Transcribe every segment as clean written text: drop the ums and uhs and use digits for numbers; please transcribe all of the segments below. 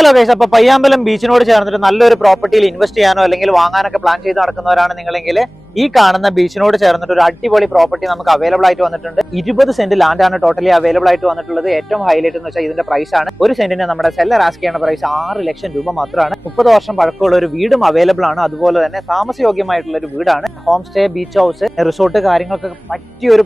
Hello guys, അപ്പൊ പയ്യാമ്പലം ബീച്ചിനോട് ചേർന്നിട്ട് നല്ലൊരു പ്രോപ്പർട്ടിയിൽ ഇൻവെസ്റ്റ് ചെയ്യാനോ അല്ലെങ്കിൽ വാങ്ങാനൊക്കെ പ്ലാൻ ചെയ്ത് നടക്കുന്നവരാണ് നിങ്ങളെങ്കിൽ ഈ കാണുന്ന ബീച്ചിനോട് ചേർന്നിട്ട് ഒരു അടിപൊളി പ്രോപ്പർട്ടി നമുക്ക് അവൈലബിൾ ആയിട്ട് വന്നിട്ടുണ്ട്. 20 സെന്റ് ലാൻഡ് ആണ് ടോട്ടലി അവൈലബിൾ ആയിട്ട് വന്നിട്ടുള്ളത്. ഏറ്റവും ഹൈലൈറ്റ് എന്ന് വെച്ചാൽ ഇതിന്റെ പ്രൈസ് ആണ്. ഒരു സെന്റിന് നമ്മുടെ സെല്ലർ ആസ്ക് ചെയ്യുന്ന പ്രൈസ് 6 ലക്ഷം രൂപ മാത്രമാണ്. 30 വർഷം പഴക്കമുള്ള ഒരു വീടും അവൈലബിൾ ആണ്. അതുപോലെ തന്നെ താമസയോഗ്യമായിട്ടുള്ള ഒരു വീടാണ്. Home stay, beach house, resort കാര്യങ്ങളൊക്കെ പറ്റിയ ഒരു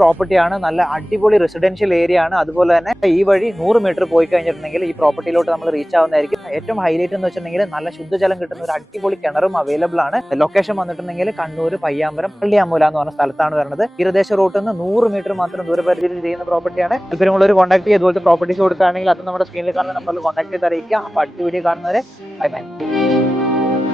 പ്രോപ്പർട്ടിയാണ്. നല്ല അടിപൊളി റെസിഡൻഷ്യൽ ഏരിയ ആണ്. അതുപോലെ തന്നെ ഈ വഴി 100 മീറ്റർ പോയി കഴിഞ്ഞിട്ടുണ്ടെങ്കിൽ ഈ പ്രോപ്പർട്ടിയിലോട്ട് നമ്മൾ റീച്ച് ആവുന്നതായിരിക്കും. ഏറ്റവും ഹൈലൈറ്റ് എന്ന് വെച്ചിട്ടുണ്ടെങ്കിൽ നല്ല ശുദ്ധജലം കിട്ടുന്ന ഒരു അടിപൊളി കിണറും അവൈലബിൾ ആണ്. ലൊക്കേഷൻ വന്നിട്ടുണ്ടെങ്കിൽ കണ്ണൂർ പയ്യാമ്പലം പള്ളിയാമൂല എന്ന് പറഞ്ഞ സ്ഥലത്താണ് വരുന്നത്. തീരദേശ റൂട്ടിൽ നിന്ന് 100 മീറ്റർ മാത്രം ദൂരപരിധിയിൽ ചെയ്യുന്ന പ്രോപ്പർട്ടിയാണ്. താല്പര്യമുള്ളവർ കോൺടാക്ട് ചെയ്ത് ഇതുപോലത്തെ പ്രോപ്പർട്ടീസ് കൊടുക്കുകയാണെങ്കിൽ അത് നമ്മുടെ സ്ക്രീനിൽ കാണുന്ന നമ്പറിൽ കോൺടാക്ട് ചെയ്ത് അറിയിക്കുക. അപ്പോൾ അടുത്ത വീഡിയോ കാണുന്നവരെ ബൈ ബൈ.